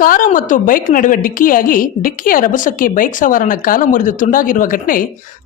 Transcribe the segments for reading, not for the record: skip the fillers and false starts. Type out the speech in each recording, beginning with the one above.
Car ಮತ್ತು bike ನಡುವೆ ಡಿಕ್ಕಿಯಾಗಿ ಡಿಕ್ಕಿಯ ರಭಸಕ್ಕೆ ಬೈಕ್ ಸವಾರನ ಕಾಲು ಮುರಿದು ತುಂಡಾಗಿರುವ ಘಟನೆ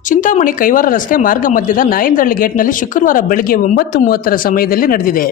ಚಿಂತಾಮಣಿ ಕೈವಾರ ರಸ್ತೆ ಮಾರ್ಗ ಮಧ್ಯದ ನಾಯಂದಹಳ್ಳಿ ಗೇಟ್ನಲ್ಲಿ ಶುಕ್ರವಾರ ಬೆಳಗ್ಗೆ 9:30 ಸಮಯದಲ್ಲಿ ನಡೆದಿದೆ.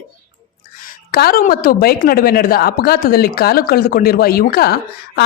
ಕಾರು ಮತ್ತು ಬೈಕ್ ನಡುವೆ ನಡೆದ ಅಪಘಾತದಲ್ಲಿ ಕಾಲು ಕಳೆದುಕೊಂಡಿರುವ ಯುವಕ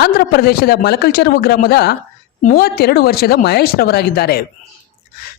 ಆಂಧ್ರ ಪ್ರದೇಶದ ಮಲಕಲ್ಚೆರುವು ಗ್ರಾಮದ 32 ವರ್ಷದ ಮಹೇಶ್ ರವರಾಗಿದ್ದಾರೆ.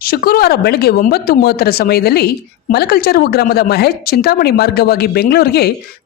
ಶುಕ್ರವಾರ ಬೆಳಗ್ಗೆ 9:30 ಸಮಯದಲ್ಲಿ ಮಲಕಲ್ಚೆರುವು ಗ್ರಾಮದ ಮಹೇಶ್ ಚಿಂತಾಮಣಿ ಮಾರ್ಗವಾಗಿ ಬೆಂಗಳೂರಿಗೆ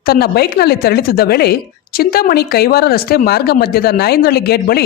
ತನ್ನ ಬೈಕ್ನಲ್ಲಿ ತೆರಳುತ್ತಿದ್ದ ವೇಳೆ ಚಿಂತಾಮಣಿ ಕೈವಾರ ರಸ್ತೆ ಮಾರ್ಗ ಮಧ್ಯದ ನಾಯಂದಹಳ್ಳಿ ಗೇಟ್ ಬಳಿ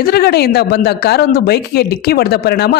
ಎದುರುಗಡೆಯಿಂದ ಬಂದ ಕಾರೊಂದು ಬೈಕ್ಗೆ ಡಿಕ್ಕಿ ಹೊಡೆದ ಪರಿಣಾಮ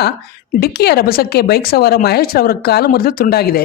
ಡಿಕ್ಕಿಯ ರಭಸಕ್ಕೆ ಬೈಕ್ ಸವಾರ ಮಹೇಶ್ ರವರ ಕಾಲು ಮುರಿದು ತುಂಡಾಗಿದೆ.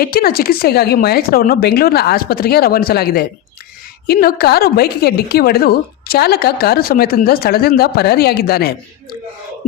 ಹೆಚ್ಚಿನ ಚಿಕಿತ್ಸೆಗಾಗಿ ಮಹೇಶ್ ರವರನ್ನು ಬೆಂಗಳೂರಿನ ಆಸ್ಪತ್ರೆಗೆ ರವಾನಿಸಲಾಗಿದೆ. ಇನ್ನು ಕಾರು ಬೈಕ್ಗೆ ಡಿಕ್ಕಿ ಹೊಡೆದು ಚಾಲಕ ಕಾರು ಸಮೇತದಿಂದ ಸ್ಥಳದಿಂದ ಪರಾರಿಯಾಗಿದ್ದಾನೆ.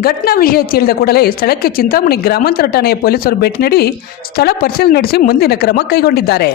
ಘಟನಾ ವಿಷಯ ತಿಳಿದ ಕೂಡಲೇ ಸ್ಥಳಕ್ಕೆ ಚಿಂತಾಮಣಿ ಗ್ರಾಮಾಂತರ ಠಾಣೆಯ ಪೊಲೀಸರು ಭೇಟಿ ನೀಡಿ ಸ್ಥಳ ಪರಿಶೀಲನೆ ನಡೆಸಿ ಮುಂದಿನ ಕ್ರಮ ಕೈಗೊಂಡಿದ್ದಾರೆ.